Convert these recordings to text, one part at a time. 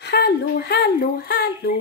Hello hello hello,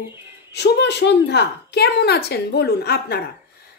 শুভ সন্ধ্যা। কেমন আছেন বলুন আপনারা?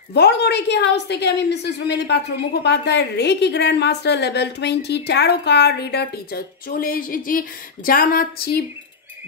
বড়গড় রেকি হাউস থেকে আমি Mrs Rumeli Patra Mukhopadhyay, reiki grand master level 20 tarot card reader teacher চলে এসেছি। জানাচ্ছি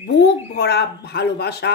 বুক ভরা ভালোবাসা,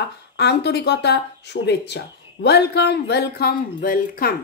আন্তরিকতা, শুভেচ্ছা। Welcome welcome welcome.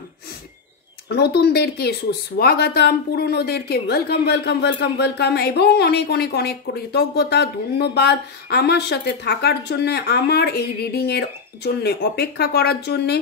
নতুনদেরকে সুস্বাগতম, পুরনোদেরকে ওয়েলকাম ওয়েলকাম ওয়েলকাম ওয়েলকাম, এবং অনেক অনেক অনেক কৃতজ্ঞতা, ধন্যবাদ আমার সাথে থাকার জন্য, আমার এই রিডিংয়ের জন্য অপেক্ষা করার জন্যে,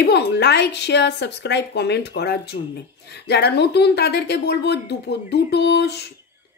এবং লাইক শেয়ার সাবস্ক্রাইব কমেন্ট করার জন্যে। যারা নতুন তাদেরকে বলবো দুপুর 2টো,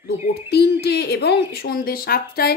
দুপুর 3টে এবং সন্ধ্যে 7টায়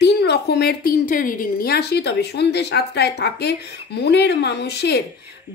3 রকমের 3টে রিডিং নিয়ে আসি। তবে সন্ধ্যে 7টায় থাকে মনের মানুষের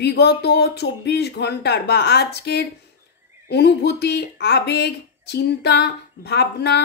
বিগত 24 ঘন্টার বা আজকের অনুভূতি, আবেগ, চিন্তা, ভাবনা,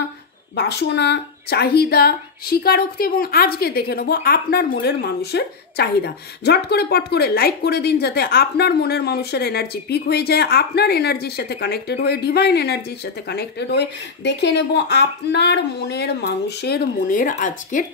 বাসনা, চাহিদা, স্বীকারোক্তি, এবং আজকে দেখে নেব আপনার মনের মানুষের চাহিদা। ঝট করে পট করে লাইক করে দিন যাতে আপনার মনের মানুষের এনার্জি পিক হয়ে যায়, আপনার এনার্জির সাথে কানেক্টেড হয়ে, ডিভাইন এনার্জির সাথে কানেক্টেড হয়ে দেখে নেব আপনার মনের মানুষের মনের আজকের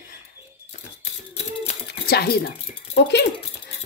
চাহিদা। ওকে,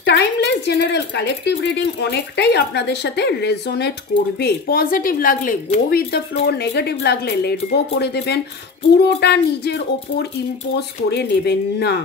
টাইমলেস জেনারেল কালেকটিভ রিডিং অনেকটাই আপনাদের সাথে রেজোনেট করবে। পজিটিভ লাগলে go with the flow, negative লাগলে লেট গো করে দেবেন। পুরোটা নিজের ওপর ইম্পোজ করে নেবেন না।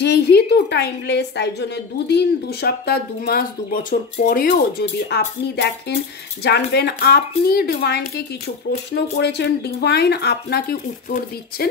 যেহেতু টাইমলেস, তাই জন্য 2 দিন, 2 সপ্তাহ, 2 মাস, 2 বছর পরেও যদি আপনি দেখেন, জানবেন আপনি ডিভাইনকে কিছু প্রশ্ন করেছেন, ডিভাইন আপনাকে উত্তর দিচ্ছেন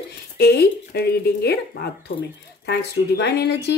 এই রিডিংয়ের মাধ্যমে। Thanks to divine energy,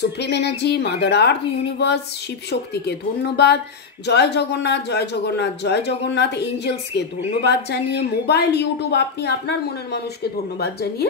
supreme energy, mother earth, universe, Shiva শক্তিকে ধন্যবাদ। জয় জগন্নাথ, জয় জগন্নাথ, জয় জগন্নাথ। এঞ্জেলসকে ধন্যবাদ জানিয়ে, মোবাইল, ইউটিউব, আপনি আপনার মনের মানুষকে ধন্যবাদ জানিয়ে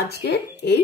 আজকে এই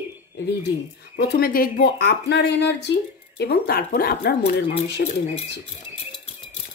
রিডিং প্রথমে দেখব আপনার এনার্জি এবং তারপরে আপনার মনের মানুষের এনার্জি।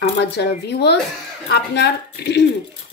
আমার যারা ভিউয়ার্স, আপনার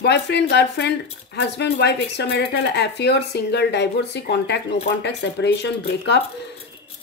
boyfriend, girlfriend, husband, wife, extra marital affair, single, divorcee, contact, no contact, separation, breakup,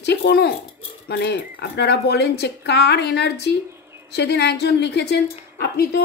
যে কোনো, মানে আপনারা বলেন যে কার এনার্জি। সেদিন একজন লিখেছেন আপনি তো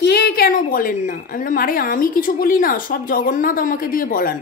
কে কেন বলেন না। আমি বললাম আরে আমি কিছু বলি না, সব জগন্নাথ আমাকে দিয়ে বলান।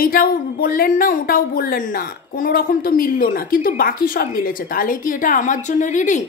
এইটাও বললেন না, ওটাও বললেন না, কোনো রকম তো মিললো না, কিন্তু বাকি সব মিলেছে। তাহলে কি এটা আমার জন্য রিডিং?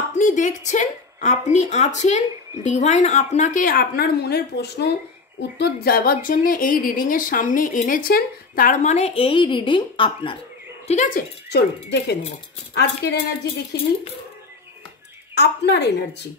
আপনি দেখছেন, আপনি আছেন, ডিভাইন আপনাকে আপনার মনের প্রশ্ন উত্তর দেওয়ার জন্য এই রিডিংয়ের সামনে এনেছেন, তার মানে এই রিডিং আপনার। ঠিক আছে, চলুন দেখে নেব আজকের এনার্জি। দেখিনি আপনার এনার্জি,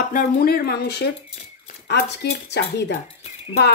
আপনার মনের মানুষের আজকের চাহিদা বা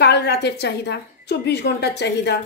কাল রাতের চাহিদা, 24 ঘন্টার চাহিদা,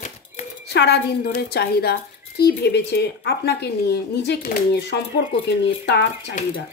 সারা দিন ধরে চাহিদা, কি ভেবেছে আপনাকে নিয়ে, নিজেকে নিয়ে, সম্পর্ককে নিয়ে, তার চাহিদা,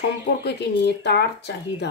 সম্পর্ককে নিয়ে তার চাহিদা।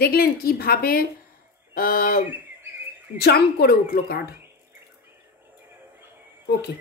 দেখলেন কিভাবে জাম্প করে উঠলো কার্ড। ওকে,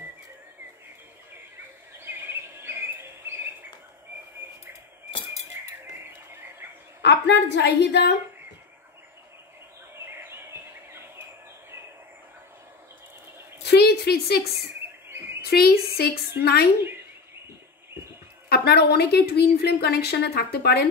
আপনার চাহিদা 336 আপনারা অনেকেই টুইন ফ্লেম কানেকশনে থাকতে পারেন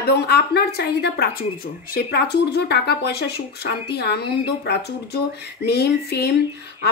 এবং আপনার চাহিদা প্রাচুর্য। সেই প্রাচুর্য টাকা পয়সা, সুখ শান্তি, আনন্দ, প্রাচুর্য, নেম ফেম।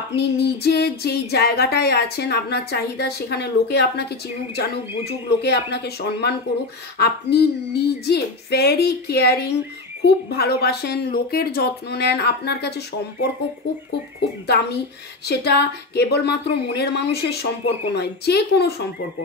আপনি নিজে যেই জায়গাটায় আছেন, আপনার চাহিদা সেখানে লোকে আপনাকে চিনুক, জানুক, বুঝুক, লোকে আপনাকে সম্মান করুক। আপনি নিজে ভেরি কেয়ারিং, খুব ভালোবাসেন, লোকের যত্ন নেন, আপনার কাছে সম্পর্ক খুব খুব খুব দামি। সেটা কেবলমাত্র মনের মানুষের সম্পর্ক নয়, যে কোনো সম্পর্ক।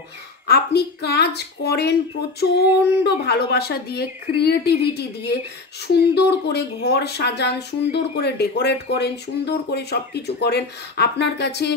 আপনি কাজ করেন প্রচণ্ড ভালোবাসা দিয়ে, ক্রিয়েটিভিটি দিয়ে, সুন্দর করে ঘর সাজান, সুন্দর করে ডেকোরেট করেন, সুন্দর করে সব কিছু করেন। আপনার কাছে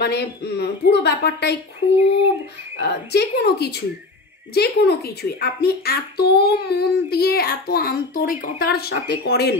মানে পুরো ব্যাপারটাই খুব, যে কোনো কিছুই আপনি এত মন দিয়ে, এত আন্তরিকতার সাথে করেন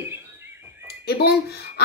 এবং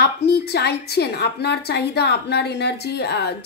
আপনি চাইছেন আপনার চাহিদা, আপনার এনার্জি,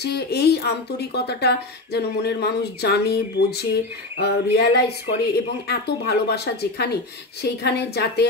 যে এই আন্তরিকতাটা যেন মনের মানুষ জানে, বোঝে, রিয়ালাইজ করে, এবং এত ভালোবাসা যেখানে সেইখানে যাতে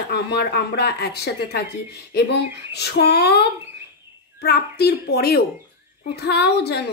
আমরা একসাথে থাকি, এবং সব প্রাপ্তির পরেও কোথাও যেন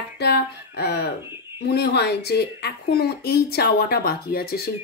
একটা মনে হয় যে এখনো এই চাওয়াটা বাকি আছে, সেই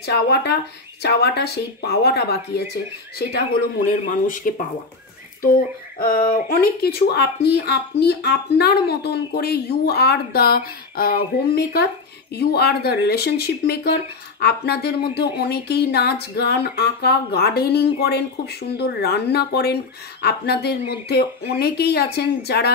চাওয়াটা সেই পাওয়াটা বাকি আছে, সেটা হলো মনের মানুষকে পাওয়া। তো অনেক কিছু আপনি আপনার মতন করে, you are the homemaker, you are the relationship maker. আপনাদের মধ্যে অনেকেই নাচ, গান, আঁকা, গার্ডেনিং করেন, খুব সুন্দর রান্না করেন। আপনাদের মধ্যে অনেকেই আছেন যারা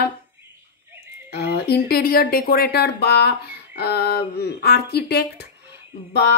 ইন্টেরিয়ার ডেকোরেটর বা আর্কিটেক্ট বা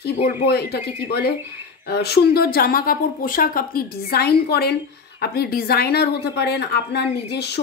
কি বলবো এটাকে কি বলে, সুন্দর জামা কাপড় পোশাক আপনি ডিজাইন করেন, আপনি ডিজাইনার হতে পারেন, আপনার নিজস্ব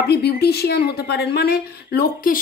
আপনি বিউটিশিয়ান হতে পারেন, মানে লোককে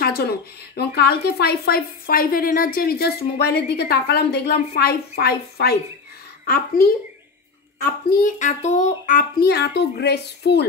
সাজানো। এবং কালকে 555-এর এনার্জি, আমি জাস্ট মোবাইলের দিকে তাকালাম, দেখলাম 555। আপনি এত গ্রেসফুল,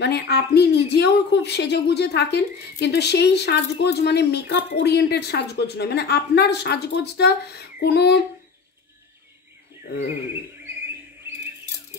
মানে আপনি নিজেও খুব সেজেগুজে থাকেন, কিন্তু সেই সাজগোজ মানে মেকআপ ওরিয়েন্টেড সাজগোজ নয়, মানে আপনার সাজগোজটা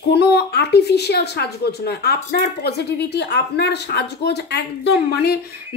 কোনো আর্টিফিশিয়াল সাজগোজ নয়। আপনার পজিটিভিটি, আপনার সাজগোজ একদম মানে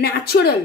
ন্যাচারাল,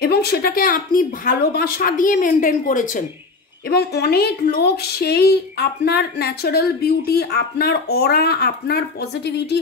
এবং সেটাকে আপনি ভালোবাসা দিয়ে মেনটেন করেছেন। এবং অনেক লোক সেই আপনার ন্যাচারাল বিউটি, আপনার অরা, আপনার পজিটিভিটি,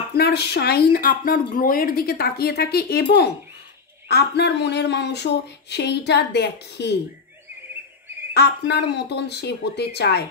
আপনার শাইন, আপনার গ্লোয়ের দিকে তাকিয়ে থাকে, এবং আপনার মনের মানুষও সেইটা দেখে, আপনার মতন সে হতে চায়।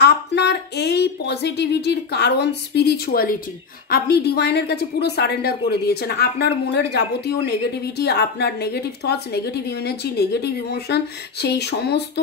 আপনার এই পজিটিভিটির কারণ স্পিরিচুয়ালিটি। আপনি ডিভাইনের কাছে পুরো সারেন্ডার করে দিয়েছেন। আপনার মনের যাবতীয় নেগেটিভিটি, আপনার negative thoughts, negative energy, negative emotion, সেই সমস্ত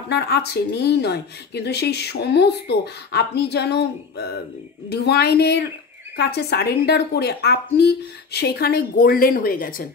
আপনার আছে, নেই নয়, কিন্তু সেই সমস্ত আপনি যেন ডিভাইনের কাছে সারেন্ডার করে আপনি সেখানে গোল্ডেন হয়ে গেছেন,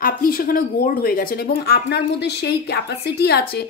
আপনি সেখানে গোল্ড হয়ে গেছেন। এবং আপনার মধ্যে সেই ক্যাপাসিটি আছে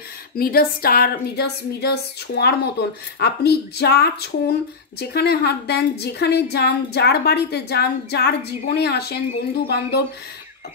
মিডাস ছোঁয়ার মতন। আপনি যা ছোঁন, যেখানে হাত দেন, যেখানে যান, যার বাড়িতে যান, যার জীবনে আসেন, বন্ধু বান্ধব,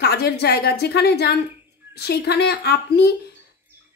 কাজের জায়গা, যেখানে যান, সেইখানে আপনি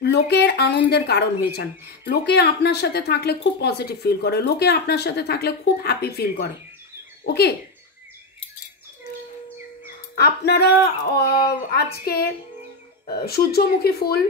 লোকের আনন্দের কারণ হয়েছেন। লোকে আপনার সাথে থাকলে খুব পজিটিভ ফিল করে, লোকে আপনার সাথে থাকলে খুব হ্যাপি ফিল করে। ওকে, আপনারা আজকে সূর্যমুখী ফুল,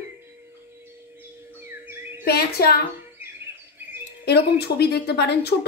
পেঁচা, এরকম ছবি দেখতে পারেন, ছোট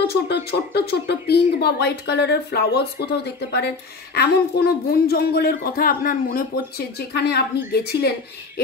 ছোট পিঙ্ক বা হোয়াইট কালারের ফ্লাওয়ার্স কোথাও দেখতে পারেন। এমন কোনো বন জঙ্গলের কথা আপনার মনে পড়ছে যেখানে আপনি গেছিলেন,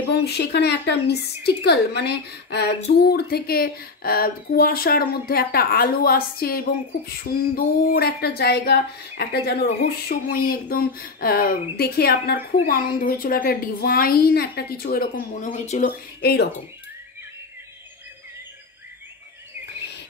এবং সেখানে একটা মিস্টিক্যাল, মানে দূর থেকে কুয়াশার মধ্যে একটা আলো আসছে, এবং খুব সুন্দর একটা জায়গা, একটা যেন রহস্যময়ী, একদম দেখে আপনার খুব আনন্দ হয়েছিল, একটা ডিভাইন একটা কিছু এরকম মনে হয়েছিল, এই রকম।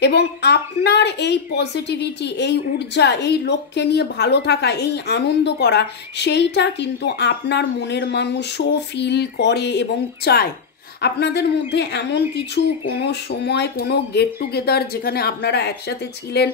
এবং আপনার এই পজিটিভিটি, এই ঊর্জা, এই লক্ষ্যে নিয়ে ভালো থাকা, এই আনন্দ করা, সেইটা কিন্তু আপনার মনের মানুষও ফিল করে এবং চায়। আপনাদের মধ্যে এমন কিছু কোনো সময়, কোনো গেট টুগেদার যেখানে আপনারা একসাথে ছিলেন,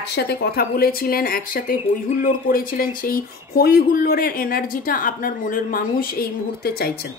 একসাথে কথা বলেছিলেন, একসাথে হইহুল্লোড় করেছিলেন, সেই হইহুল্লোড়ের এনার্জিটা আপনার মনের মানুষ এই মুহূর্তে চাইছেন।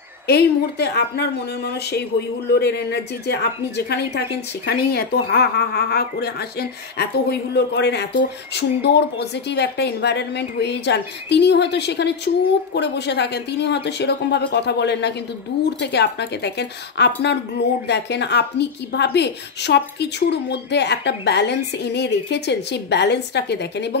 এই মুহূর্তে আপনার মনের মানুষ সেই হই হুল্লোড়ের এনার্জি, যে আপনি যেখানেই থাকেন সেখানেই এত হা হা হা হা করে হাসেন, এত হই হুল্লোড় করেন, এত সুন্দর পজিটিভ একটা এনভায়রনমেন্ট হয়ে যান। তিনি হয়তো সেখানে চুপ করে বসে থাকেন, তিনি হয়তো সেরকমভাবে কথা বলেন না, কিন্তু দূর থেকে আপনাকে দেখেন, আপনার গ্লোর দেখেন, আপনি কিভাবে সব কিছুর মধ্যে একটা ব্যালেন্স এনে রেখেছেন, সেই ব্যালেন্সটাকে দেখেন, এবং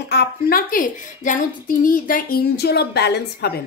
আপনাকে যেন তিনি দ্য এঞ্জেল অফ ব্যালেন্স ভাবেন।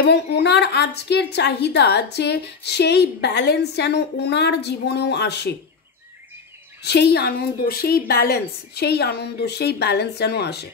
এবং ওনার আজকের চাহিদা যে সেই ব্যালেন্স যেন ওনার জীবনেও আসে, সেই আনন্দ, সেই ব্যালেন্স যেন আসে।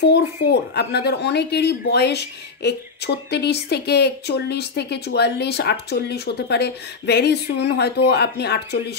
4 আপনাদের অনেকেরই বয়স 36 থেকে 41 থেকে 44, 48 হতে পারে। ভেরি সুন হয়তো আপনি 48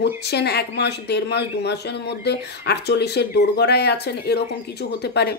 হচ্ছেন, 1 মাস, 1.5 মাস, 2 মাসের মধ্যে 48-এর দোরগড়ায় আছেন, এরকম কিছু হতে পারে।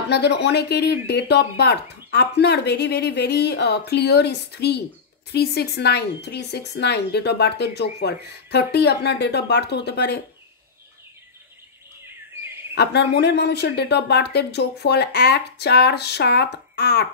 আপনাদের অনেকেরই ডেট অফ বার্থ আপনার very very very clear is 369 date of বার্থের যোগফল। 30 আপনার ডেট অফ বার্থ হতে পারে। আপনার মনের মানুষের ডেট অফ বার্থের যোগফল 1 4 7 8,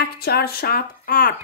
1 4 7 8,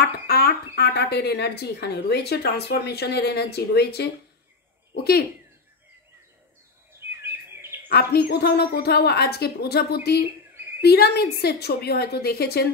8 8 8 8 এনার্জি এখানে রয়েছে, ট্রান্সফরমেশনের এনার্জি রয়েছে। ওকে, আপনি কোথাও না কোথাও আজকে প্রজাপতি পিরামিডসের ছবি হয়তো দেখেছেন,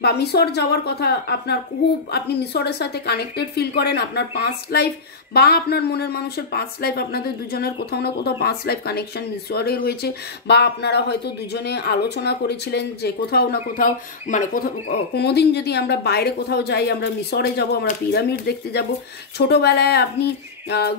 বা মিশর যাওয়ার কথা আপনার খুব, আপনি মিশরের সাথে কানেক্টেড ফিল করেন। আপনার পাস্ট লাইফ বা আপনার মনের মানুষের পাস্ট লাইফ, আপনাদের দুজনের কোথাও না কোথাও পাস্ট লাইফ কানেকশন মিশরে রয়েছে, বা আপনারা হয়তো দুজনে আলোচনা করেছিলেন যে কোথাও না কোথাও, মানে কোথাও কোনোদিন যদি আমরা বাইরে কোথাও যাই, আমরা মিশরে যাব, আমরা পিরামিড দেখতে যাব। ছোটোবেলায় আপনি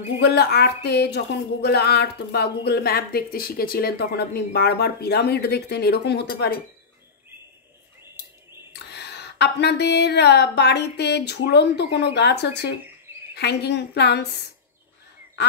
গুগল আর্থে, যখন গুগল আর্থ বা গুগল ম্যাপ দেখতে শিখেছিলেন, তখন আপনি বারবার পিরামিড দেখতেন, এরকম হতে পারে। আপনাদের বাড়িতে ঝুলন্ত কোনো গাছ আছে, হ্যাঙ্গিং প্লান্টস।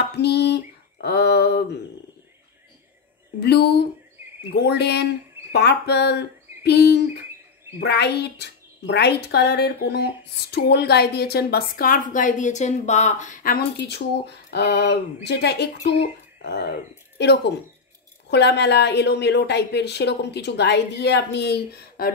আপনি blue, golden, purple, pink, bright কালারের কোনো স্টোল গায়ে দিয়েছেন, বা স্কার্ফ গায়ে দিয়েছেন, বা এমন কিছু যেটা একটু এরকম খোলামেলা এলোমেলো টাইপের, সেরকম কিছু গায়ে দিয়ে আপনি এই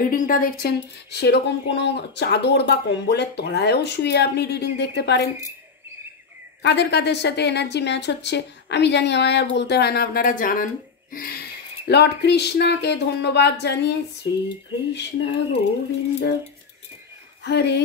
রিডিংটা দেখছেন। সেরকম কোনো চাদর বা কম্বলের তলায়ও শুয়ে আপনি রিডিং দেখতে পারেন। কাদের কাদের সাথে এনার্জি ম্যাচ হচ্ছে আমি জানি, আমায় আর বলতে হয় না, আপনারা জানান। লর্ড কৃষ্ণাকে ধন্যবাদ জানিয়ে, শ্রীকৃষ্ণ গোবিন্দ হরে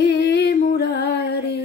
মুরারে,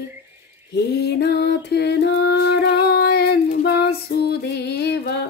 হে নাথ নারায়ণ বাসুদেবা,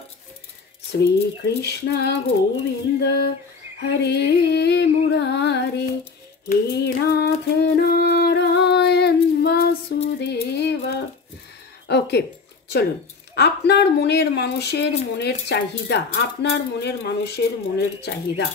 শ্রীকৃষ্ণ গোবিন্দ হরে মুরারে, হে নাথ নারায়ণ বাসুদেবা। ওকে, চলুন। আপনার মনের মানুষের মনের চাহিদা, আপনার মনের মানুষের মনের চাহিদা,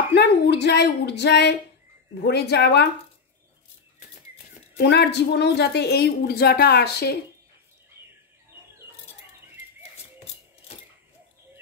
আপনার ঊর্জায় ভরে যাওয়া, ওনার জীবনেও যাতে এই ঊর্জাটা আসে,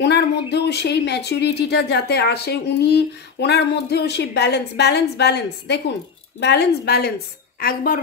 ওনার মধ্যেও সেই ম্যাচুরিটিটা যাতে আসে, ওনার মধ্যেও সেই ব্যালেন্স। দেখুন, ব্যালেন্স একবার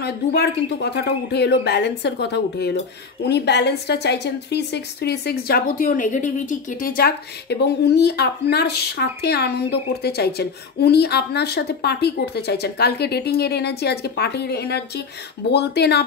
নয় দুবার কিন্তু কথাটা উঠে এলো, ব্যালেন্সের কথা উঠে এলো। উনি ব্যালেন্সটা চাইছেন, 3636 যাবতীয় নেগেটিভিটি কেটে যাক, এবং উনি আপনার সাথে আনন্দ করতে চাইছেন, উনি আপনার সাথে পার্টি করতে চাইছেন। কালকে ডেটিংয়ের এনার্জি, আজকে পার্টির এনার্জি, বলতে না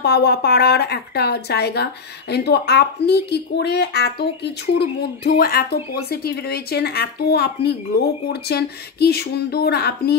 পারার একটা জায়গা। কিন্তু আপনি কি করে এত কিছুর মধ্যেও এত পজিটিভ রয়েছেন, এত আপনি গ্লো করছেন, কি সুন্দর আপনি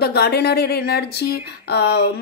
দ্য গার্ডেনারের এনার্জি,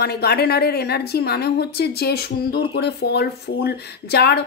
মানে গার্ডেনারের এনার্জি মানে হচ্ছে যে সুন্দর করে ফল ফুল, যার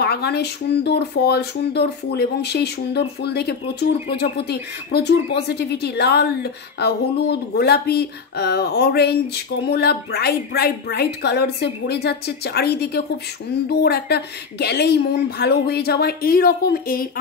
বাগানে সুন্দর ফল সুন্দর ফুল, এবং সেই সুন্দর ফুল দেখে প্রচুর প্রজাপতি, প্রচুর পজিটিভিটি, লাল, হলুদ, গোলাপি, অরেঞ্জ, কমলা, ব্রাইট কালারসে ভরে যাচ্ছে চারিদিকে। খুব সুন্দর একটা, গেলেই মন ভালো হয়ে যাওয়া, এই রকম।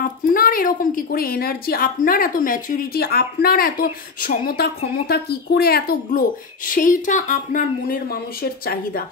আপনার এরকম কি করে এনার্জি, আপনার এত ম্যাচুরিটি, আপনার এত সমতা ক্ষমতা, কি করে এত গ্লো, সেইটা আপনার মনের মানুষের চাহিদা।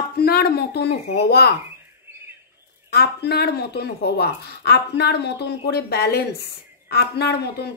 আপনার মতন হওয়া, আপনার মতন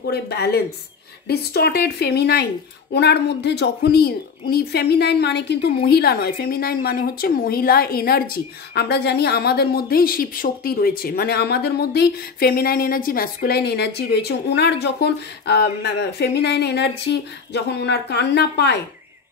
করে ব্যালেন্স, ডিস্টর্টেড ফেমিনাইন ওনার মধ্যে যখনই, উনি ফেমিনাইন মানে কিন্তু মহিলা নয়, ফেমিনাইন মানে হচ্ছে মহিলা এনার্জি। আমরা জানি আমাদের মধ্যেই শিব শক্তি রয়েছে, মানে আমাদের মধ্যেই ফেমিনাইন এনার্জি, ম্যাসকুলাইন এনার্জি রয়েছে। ওনার যখন ফেমিনাইন এনার্জি যখন ওনার কান্না পায়,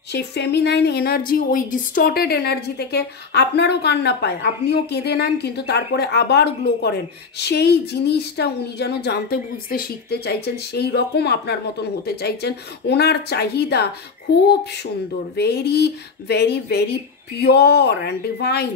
সেই ফেমিনাইন এনার্জি ওই ডিস্টর্টেড এনার্জি থেকে আপনারও কান্না পায়, আপনিও কেঁদে নেন, কিন্তু তারপরে আবার গ্লো করেন। সেই জিনিসটা উনি যেন জানতে বুঝতে শিখতে চাইছেন, সেই রকম আপনার মতন হতে চাইছেন। ওনার চাহিদা খুব সুন্দর, very very very pure and divine,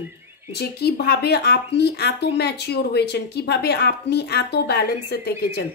যে কিভাবে আপনি এত ম্যাচিওর হয়েছেন, কিভাবে আপনি এত ব্যালেন্সে থেকেছেন।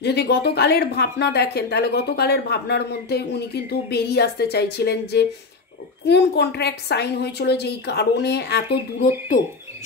যদি গতকালের ভাবনা দেখেন, তাহলে গতকালের ভাবনার মধ্যে উনি কিন্তু বেরিয়ে আসতে চাইছিলেন যে কোন কন্ট্রাক্ট সাইন হয়েছিল, যেই কারণে এত দূরত্ব,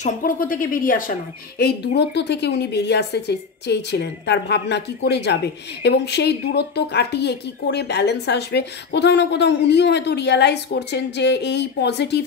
সম্পর্ক থেকে বেরিয়ে আসা নয়, এই দূরত্ব থেকে উনি বেরিয়ে আসতে চেয়েছিলেন। তার ভাবনা কি করে যাবে এবং সেই দূরত্ব কাটিয়ে কি করে ব্যালেন্স আসবে। কোথাও না কোথাও উনিও হয়তো রিয়ালাইজ করছেন যে এই পজিটিভ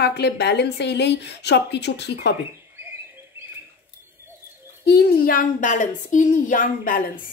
থাকলে ব্যালেন্স এলেই সব কিছু ঠিক হবে। In young balance, in young balance.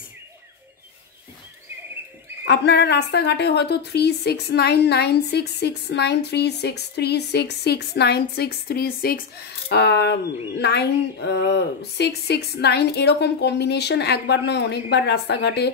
আপনারা রাস্তাঘাটে হয়তো 36999636963636969669 এরকম কম্বিনেশন একবার নয় অনেকবার রাস্তাঘাটে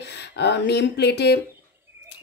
নেম প্লেটে,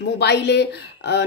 মোবাইলে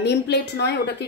নেম প্লেট নয় ওটাকে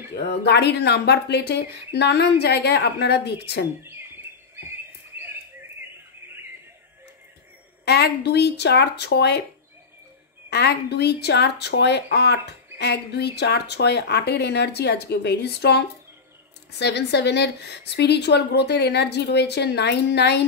গাড়ির নাম্বার প্লেটে, নানান জায়গায় আপনারা দেখছেন 1 2 4 6 1 2 4 6 8 1 2 4 6 8 এর এনার্জি আজকে ভেরি স্ট্রং। 7 7 এর স্পিরিচুয়াল গ্রোথের এনার্জি রয়েছে, 9 9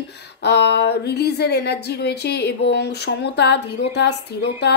রিলিজের এনার্জি রয়েছে এবং সমতা, ধীরতা, স্থিরতা,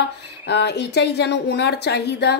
এইটাই যেন ওনার চাহিদা।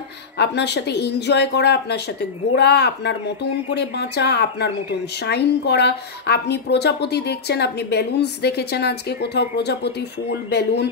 আপনার সাথে এনজয় করা, আপনার সাথে ঘোরা, আপনার মতন করে বাঁচা, আপনার মতন শাইন করা। আপনি প্রজাপতি দেখছেন, আপনি বেলুনস দেখেছেন আজকে কোথাও, প্রজাপতি ফুল, বেলুন,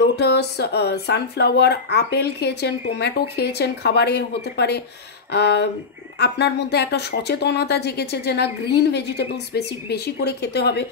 লোটাস, সানফ্লাওয়ার, আপেল খেয়েছেন, টমেটো খেয়েছেন, খাবারে হতে পারে। আপনার মধ্যে একটা সচেতনতা জেগেছে যে না গ্রিন ভেজিটেবলস বেশি করে খেতে হবে।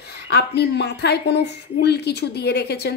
আপনি মাথায় কোনো ফুল কিছু দিয়ে রেখেছেন,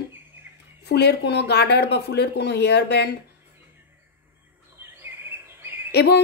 ফুলের কোনো গার্ডার বা ফুলের কোনো হেয়ার ব্যান্ড, এবং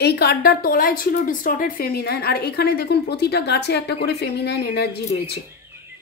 এই কার্ডটার তলায় ছিল ডিস্টর্টেড ফেমিনাইন। আর এখানে দেখুন প্রতিটা গাছে একটা করে ফেমিনাইন এনার্জি রয়েছে।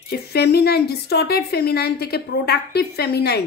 সে ফেমিনাইন, ডিস্টর্টেড ফেমিনাইন থেকে প্রোডাক্টিভ ফেমিনাইন,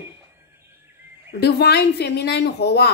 ডিভাইন ফেমিনাইন হওয়া।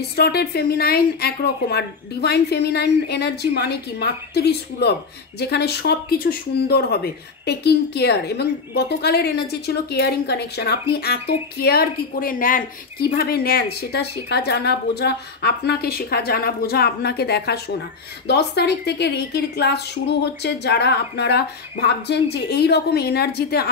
ডিস্টর্টেড ফেমিনাইন একরকম, আর ডিভাইন ফেমিনাইন এনার্জি মানে কি মাতৃসুলভ, যেখানে সব কিছু সুন্দর হবে, টেকিং কেয়ার। এবং গতকালের এনার্জি ছিল কেয়ারিং কানেকশন। আপনি এত কেয়ার কি করে নেন, কিভাবে নেন, সেটা শেখা জানা বোঝা, আপনাকে শেখা জানা বোঝা, আপনাকে দেখাশোনা। 10 তারিখ থেকে রেকির ক্লাস শুরু হচ্ছে। যারা আপনারা ভাবছেন যে এই রকম এনার্জিতে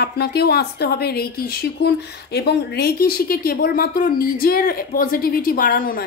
আপনাকেও আসতে হবে, রেকি শিখুন। এবং রেকি শিখে কেবলমাত্র নিজের পজিটিভিটি বাড়ানো নয়,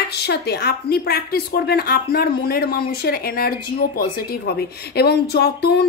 একসাথে আপনি প্র্যাকটিস করবেন, আপনার মনের মানুষের এনার্জিও পজিটিভ হবে। এবং যখন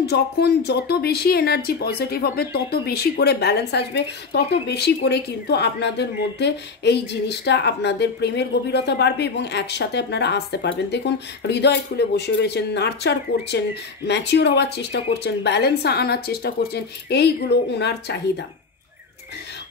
যত বেশি এনার্জি পজিটিভ হবে তত বেশি করে ব্যালেন্স আসবে, তত বেশি করে কিন্তু আপনাদের মধ্যে এই জিনিসটা, আপনাদের প্রেমের গভীরতা বাড়বে এবং একসাথে আপনারা আসতে পারবেন। দেখুন হৃদয় খুলে বসে রয়েছেন, নার্চার করছেন, ম্যাচিওর হওয়ার চেষ্টা করছেন, ব্যালেন্স আনার চেষ্টা করছেন, এইগুলো ওনার চাহিদা।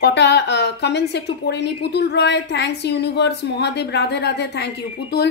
কটা কমেন্টস একটু পড়ে নি। Putul Roy, thanks universe. Mahadev, Radhe Radhe, thank you Putul.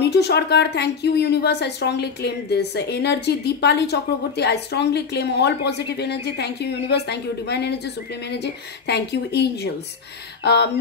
Mithu Sarkar, thank you universe, I strongly claim this energy. Dipali Chakraborty, I strongly claim all positive energy, thank you universe, thank you divine energy, supreme energy, thank you angels.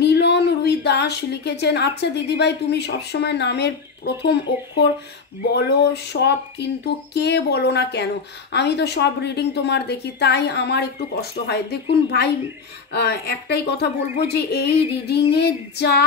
Milan Rui Das লিখেছেন, আচ্ছা দিদিভাই তুমি সবসময় নামের প্রথম অক্ষর বলো সব, কিন্তু কে বলো না কেন? আমি তো সব রিডিং তোমার দেখি, তাই আমার একটু কষ্ট হয়। দেখুন ভাই, একটাই কথা বলবো যে এই রিডিংয়ে যা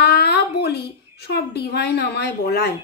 বলি সব ডিভাইন আমায় বলায়,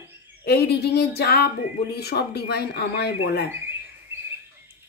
এই রিডিংয়ে যা বলি সব ডিভাইন আমায় বলায়।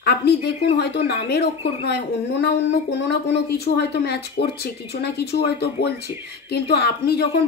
আপনি দেখুন হয়তো নামের অক্ষর নয়, অন্য কোনো না কোনো কিছু হয়তো ম্যাচ করছে, কিছু না কিছু হয়তো বলছে, কিন্তু আপনি যখন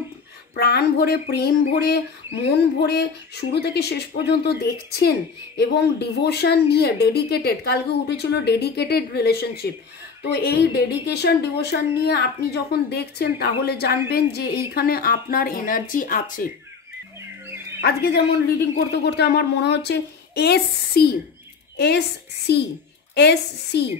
প্রাণ ভরে, প্রেম ভরে, মন ভরে শুরু থেকে শেষ পর্যন্ত দেখছেন এবং ডিভোশন নিয়ে, ডেডিকেটেড, কালকে উঠেছিল ডেডিকেটেড রিলেশনশিপ, তো এই ডেডিকেশন ডিভোশন নিয়ে আপনি যখন দেখছেন তাহলে জানবেন যে এইখানে আপনার এনার্জি আছে। আজকে যেমন রিডিং করতে করতে আমার মনে হচ্ছে SC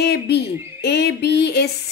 AB SC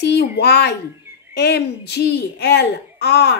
Y MG L R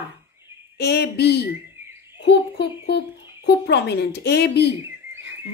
AB খুব খুব খুব খুব প্রমিনেন্ট। AB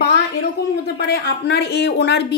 বা এরকম হতে পারে আপনার A owner B,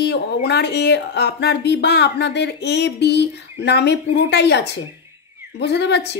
owner A আপনার B, বা আপনাদের AB নামে পুরোটাই আছে, বুঝতে পারছি?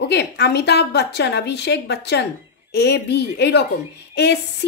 ওকে, অমিতাভ বচ্চন, অভিষেক বচ্চন, AB এইরকম, SC,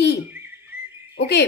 ওকে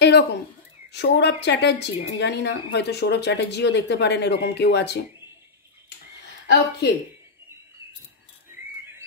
এইরকম। সৌরভ চ্যাটার্জি, আমি জানি না, হয়তো সৌরভ চ্যাটার্জিও দেখতে পারেন, এরকম কেউ আছে। ওকে,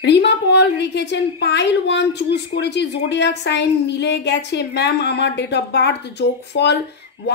রিমা পল লিখেছেন, পাইল 1 চুজ করেছি, জোডিয়াক সাইন মিলে গেছে ম্যাম, আমার ডেট অফ বার্থ যোগফল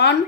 1,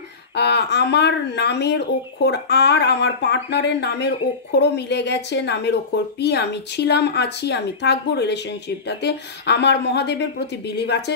আমার নামের অক্ষর আর, আমার পার্টনারের নামের অক্ষরও মিলে গেছে, নামের অক্ষর P, আমি ছিলাম, আছি, আমি থাকবো রিলেশনশিপটাতে, আমার মহাদেবের প্রতি বিলিভ আছে,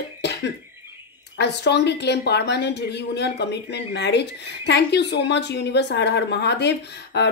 I strongly claim permanent reunion, commitment, marriage. Thank you so much universe, har har Mahadev.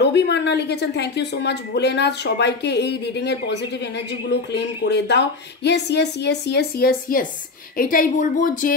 Rabi Manna লিখেছেন thank you so much Bholenath, সবাইকে এই রিডিং এর পজিটিভ এনার্জিগুলো ক্লেম করে দাও। Yes yes yes yes yes yes, এটাই বলবো যে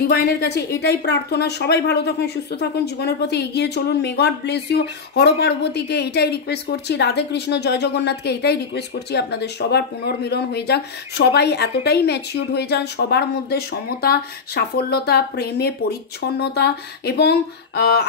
ডিভাইনের কাছে এটাই প্রার্থনা, সবাই ভালো থাকুন, সুস্থ থাকুন, জীবনের পথে এগিয়ে চলুন। May God bless you. Har পার্বতীকে এটাই রিকোয়েস্ট করছি, রাধে কৃষ্ণ জয় জগন্নাথকে এটাই রিকোয়েস্ট করছি, আপনাদের সবার পুনর্মিলন হয়ে যাক, সবাই এতটাই ম্যাচিউরড হয়ে যান, সবার মধ্যে সমতা, সাফল্যতা, প্রেমে পরিচ্ছন্নতা। এবং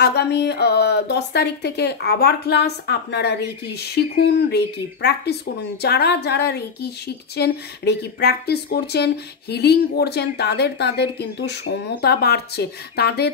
আগামী 10 তারিখ থেকে আবার ক্লাস, আপনারা রেকি শিখুন, রেকি প্র্যাকটিস করুন। যারা যারা রেকি শিখছেন, রেকি প্র্যাকটিস করছেন, হিলিং করছেন, তাদের কিন্তু সমতা বাড়ছে,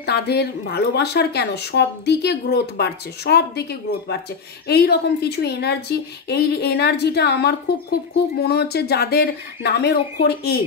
তাদের ভালোবাসার কেন সব দিকে গ্রোথ বাড়ছে, সব দিকে গ্রোথ বাড়ছে। এই রকম কিছু এনার্জি, এই এনার্জিটা আমার খুব খুব খুব মনে হচ্ছে যাদের নামের অক্ষর এ,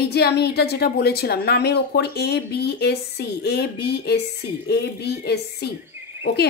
এই যে আমি এটা যেটা বলেছিলাম নামের অক্ষর A B S C, A B S C, A B S C. ওকে,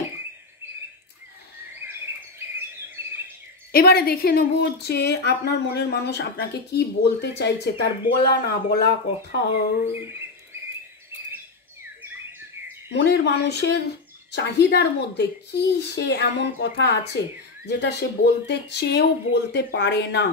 এবারে দেখে নেব যে আপনার মনের মানুষ আপনাকে কি বলতে চাইছে, তার বলা না বলা কথা। মনের মানুষের চাহিদার মধ্যে কি সে এমন কথা আছে যেটা সে বলতে চেয়েও বলতে পারে না,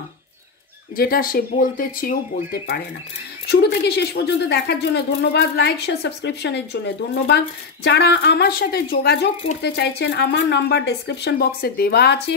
যেটা সে বলতে চেয়েও বলতে পারে না। শুরু থেকে শেষ পর্যন্ত দেখার জন্য ধন্যবাদ, লাইক শেয়ার সাবস্ক্রিপশনের জন্য ধন্যবাদ। যারা আমার সাথে যোগাযোগ করতে চাইছেন, আমার নাম্বার ডেসক্রিপশন বক্সে দেওয়া আছে।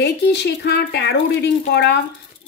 রেকি শেখা, ট্যারো রিডিং করা,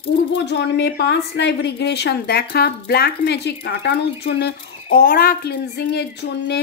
পূর্বজন্মে 5 লাইভ রিগ্রেশন দেখা, ব্ল্যাক ম্যাজিক কাটানোর জন্য, অরা ক্লিনজিংয়ের জন্যে,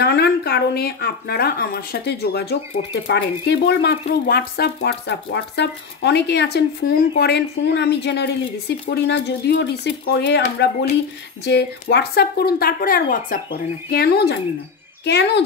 নানান কারণে আপনারা আমার সাথে যোগাযোগ করতে পারেন। কেবলমাত্র হোয়াটসঅ্যাপ। অনেকে আছেন ফোন করেন, ফোন আমি জেনারেলি রিসিভ করি না, যদিও রিসিভ করে আমরা বলি যে হোয়াটসঅ্যাপ করুন, তারপরে আর হোয়াটসঅ্যাপ করে না, কেন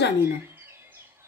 জানি না,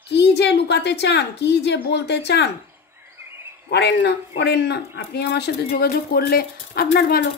কি যে লুকাতে চান, কি যে বলতে চান, করেন না। আপনি আমার সাথে যোগাযোগ করলে আপনার ভালো,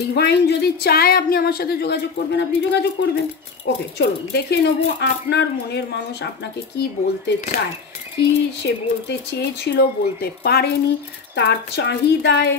ডিভাইন যদি চায় আপনি আমার সাথে যোগাযোগ করবেন, আপনি যোগাযোগ করবেন। ওকে, চলুন দেখে নেব আপনার মনের মানুষ আপনাকে কি বলতে চায়, কি সে বলতে চেয়েছিল বলতে পারেনি, তার চাহিদায়।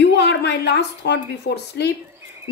You are my last thought before sleep.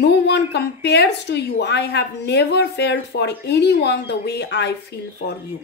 No one compares to you. I have never felt for anyone the way I feel for you.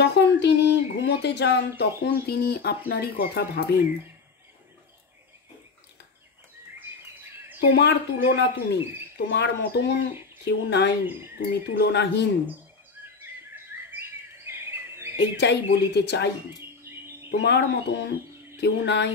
যখন তিনি ঘুমোতে যান তখন তিনি আপনারই কথা ভাবেন। তোমার তুলনা তুমি, তোমার মতন কেউ নাই, তুমি তুলনাহীন, এইটাই বলিতে চাই। তোমার মতন কেউ নাই,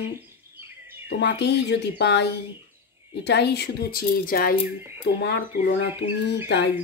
তোমাকেই যদি পাই, এটাই শুধু চেয়ে যাই, তোমার তুলনা তুমিই তাই।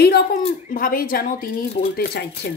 এই রকম ভাবে যেন তিনি বলতে চাইছেন।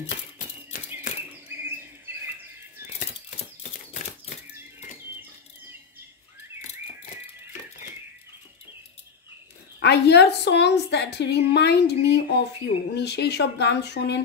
I hear songs that remind me of you. উনি সেই সব গান শোনেন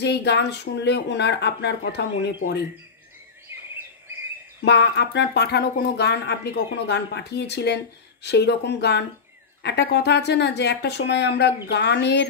যেই গান শুনলে ওনার আপনার কথা মনে পড়ে, বা আপনার পাঠানো কোনো গান, আপনি কখনো গান পাঠিয়েছিলেন সেই রকম গান। একটা কথা আছে না যে একটা সময় আমরা গানের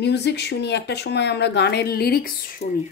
মিউজিক শুনি, একটা সময় আমরা গানের লিরিক্স শুনি,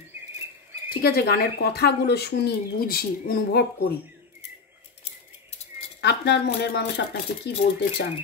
ঠিক আছে, গানের কথাগুলো শুনি, বুঝি, অনুভব করি। আপনার মনের মানুষ আপনাকে কি বলতে চান?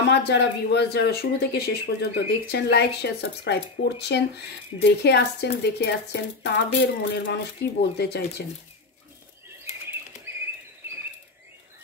আমার যারা ভিউয়ার্স, যারা শুরু থেকে শেষ পর্যন্ত দেখছেন, লাইক শেয়ার সাবস্ক্রাইব করছেন, দেখে আসছেন, তাদের মনের মানুষ কি বলতে চাইছেন?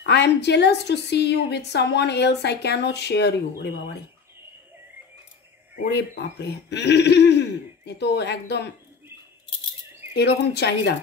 I am jealous to see you with someone else. I cannot share you. ওরে বাবারে, ওরে বাপরে, এ তো একদম এরকম চাহিদা।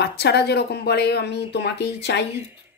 বাচ্চারা যেরকম বলে আমি তোমাকেই চাই,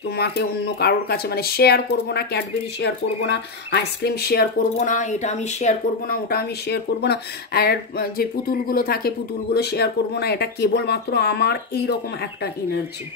তোমাকে অন্য কারোর কাছে মানে শেয়ার করব না, ক্যাডবেরি শেয়ার করব না, আইসক্রিম শেয়ার করব না, এটা আমি শেয়ার করব না, ওটা আমি শেয়ার করব না, আর যে পুতুলগুলো থাকে পুতুলগুলো শেয়ার করব না, এটা কেবলমাত্র আমার, এই রকম একটা এনার্জি।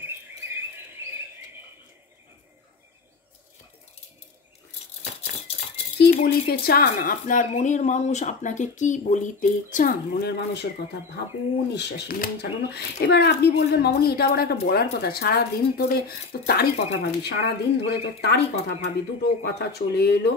কি বলিতে চান আপনার মনের মানুষ? আপনাকে কি বলিতে চান? মনের মানুষের কথা ভাবুন, নিঃশ্বাস নিন, ছাড়ুন। এবার আপনি বলবেন মামনি এটা আবার একটা বলার কথা, সারাদিন ধরে তো তারই কথা ভাবি, সারাদিন ধরে তো তারই কথা ভাবি, দুটো কথা চলে এলো।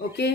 ওকে,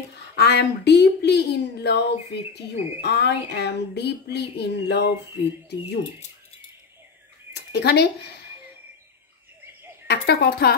I am deeply in love with you. I am deeply in love with you. এখানে একটা কথা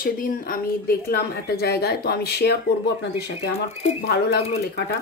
সেদিন আমি দেখলাম একটা জায়গায়, তো আমি শেয়ার করব আপনাদের সাথে, আমার খুব ভালো লাগলো লেখাটা।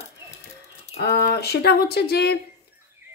সেটা হচ্ছে যে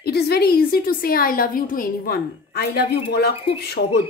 it is very easy to say I love you to anyone. I love you বলা খুব সহজ,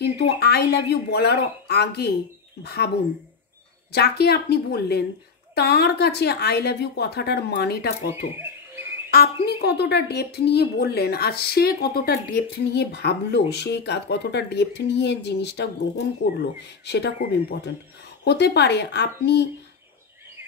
কিন্তু আই লাভ ইউ বলার আগে ভাবুন যাকে আপনি বললেন তার কাছে আই লাভ ইউ কথাটার মানেটা কত, আপনি কতটা ডেপথ নিয়ে বললেন আর সে কতটা ডেপথ নিয়ে ভাবলো, সে কতটা ডেপথ নিয়ে জিনিসটা গ্রহণ করলো, সেটা খুব ইম্পর্ট্যান্ট। হতে পারে আপনি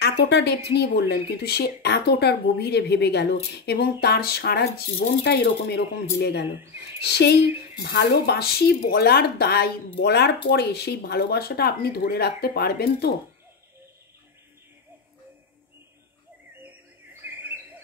এতটা ডেপথ নিয়ে বললেন কিন্তু সে এতটার গভীরে ভেবে গেল এবং তার সারা জীবনটা এরকম হিলে গেল। সেই ভালোবাসি বলার পরে সেই ভালোবাসাটা আপনি ধরে রাখতে পারবেন তো?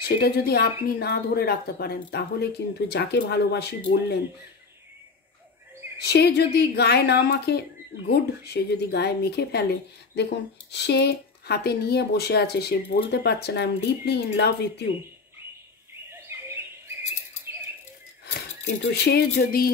সেটা যদি আপনি না ধরে রাখতে পারেন তাহলে কিন্তু যাকে ভালোবাসি বললেন সে যদি গায়ে না মাখে গুড, সে যদি গায়ে মেখে ফেলে, দেখুন সে হাতে নিয়ে বসে আছে, সে বলতে পারছে না I am deeply in love with you, কিন্তু সে যদি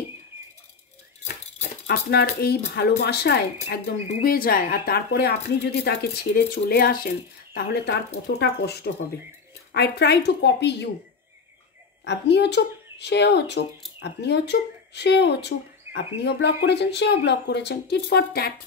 আপনার এই ভালোবাসায় একদম ডুবে যায় আর তারপরে আপনি যদি তাকে ছেড়ে চলে আসেন তাহলে তার কতটা কষ্ট হবে। I try to copy you, আপনিও চুপ সেও চুপ, আপনিও চুপ সেও চুপ, আপনিও ব্লক করেছেন সেও ব্লক করেছেন, টিট ফর ট্যাট,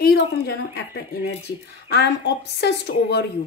এইরকম যেন একটা energy. I am obsessed over you,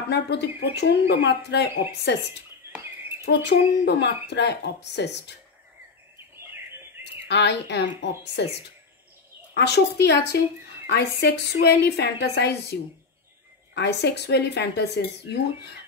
আপনার প্রতি প্রচণ্ড মাত্রায় অবসেসড, প্রচণ্ড মাত্রায় অবসেসড, আই অ্যাম অবসেসড, আসক্তি আছে। I sexually fantasize you, I sexually fantasize you.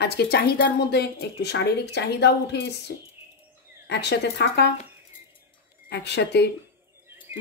আজকে চাহিদার মধ্যে একটু শারীরিক চাহিদাও উঠে এসছে, একসাথে থাকা, একসাথে,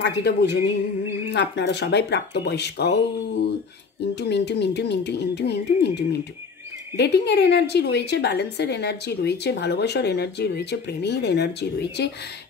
বাকিটা বুঝে নিন, আপনারা সবাই প্রাপ্তবয়স্ক। ইন্টু মিন্টু মিন্টু মিন্টু ইন্টু ইন্টু মিন্টু মিন্টু, ডেটিংয়ের এনার্জি রয়েছে, ব্যালেন্সের এনার্জি রয়েছে, ভালোবাসার এনার্জি রয়েছে, প্রেমের এনার্জি রয়েছে।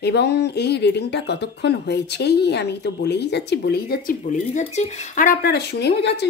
এবং এই রিডিংটা কতক্ষণ হয়েছেই আমি তো বলেই যাচ্ছি, আর আপনারা শুনেও যাচ্ছেন,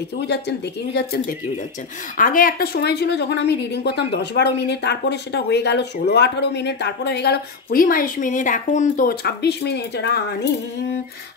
দেখেও যাচ্ছেন। আগে একটা সময় ছিল যখন আমি রিডিং করতাম 10-12 মিনিট, তারপরে সেটা হয়ে গেল 16-18 মিনিট, তারপরে হয়ে গেল 20-22 মিনিট, এখন তো 26 মিনিট রানিং।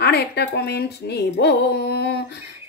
আর একটা কমেন্ট নেব,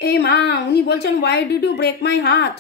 এই মা উনি বলছেন why did you break my heart,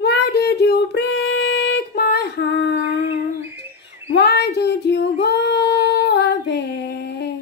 why did you break my heart, why did you go away,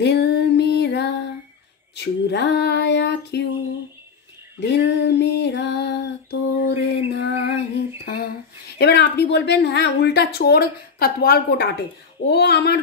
दिल मेरा चुराया क्यों, दिल मेरा तोरे नहीं था। এবার আপনি বলবেন হ্যাঁ উল্টা চোর কতওয়াল কো টাটে, ও আমার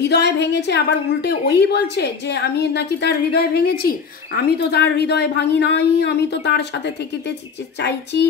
হৃদয় ভেঙেছে, আবার উল্টে ওই বলছে যে আমি নাকি তার হৃদয় ভেঙেছি। আমি তো তার হৃদয় ভাঙি নাই, আমি তো তার সাথে থেকেতে চাইছি।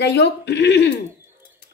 যাই হোক,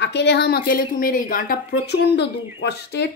আকেলে হাম আকেলে তুমের এই গানটা প্রচণ্ড কষ্টের,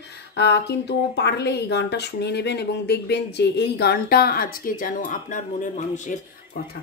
কিন্তু পারলে এই গানটা শুনে নেবেন এবং দেখবেন যে এই গানটা আজকে যেন আপনার মনের মানুষের কথা,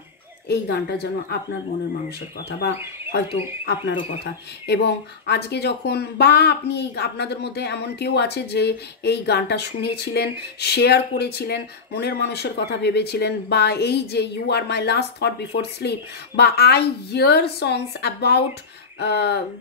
এই গানটা যেন আপনার মনের মানুষের কথা বা হয়তো আপনারও কথা। এবং আজকে যখন বা আপনি আপনাদের মধ্যে এমন কেউ আছে যে এই গানটা শুনেছিলেন, শেয়ার করেছিলেন, মনের মানুষের কথা ভেবেছিলেন, বা এই যে you are my last thought before sleep, বা I hear songs about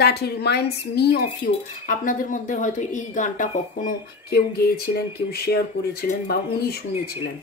that reminds me of you, আপনাদের মধ্যে হয়তো এই গানটা কখনো কেউ গেয়েছিলেন, কেউ শেয়ার করেছিলেন বা উনি শুনেছিলেন।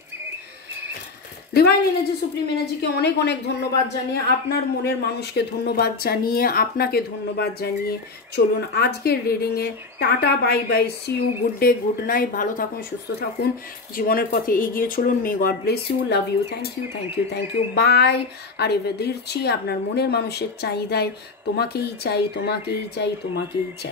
ডিভাইন এনার্জি, সুপ্রিম এনার্জিকে অনেক অনেক ধন্যবাদ জানিয়ে, আপনার মনের মানুষকে ধন্যবাদ জানিয়ে, আপনাকে ধন্যবাদ জানিয়ে চলুন আজকের রিডিংয়ে tata, bye bye, see you, good day, good night, ভালো থাকুন, সুস্থ থাকুন, জীবনের পথে এগিয়ে চলুন। May God bless you, love you, thank you, bye. আর এবার দিচ্ছি আপনার মনের মানুষের চাহিদায়, তোমাকেই চাই,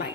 বাই।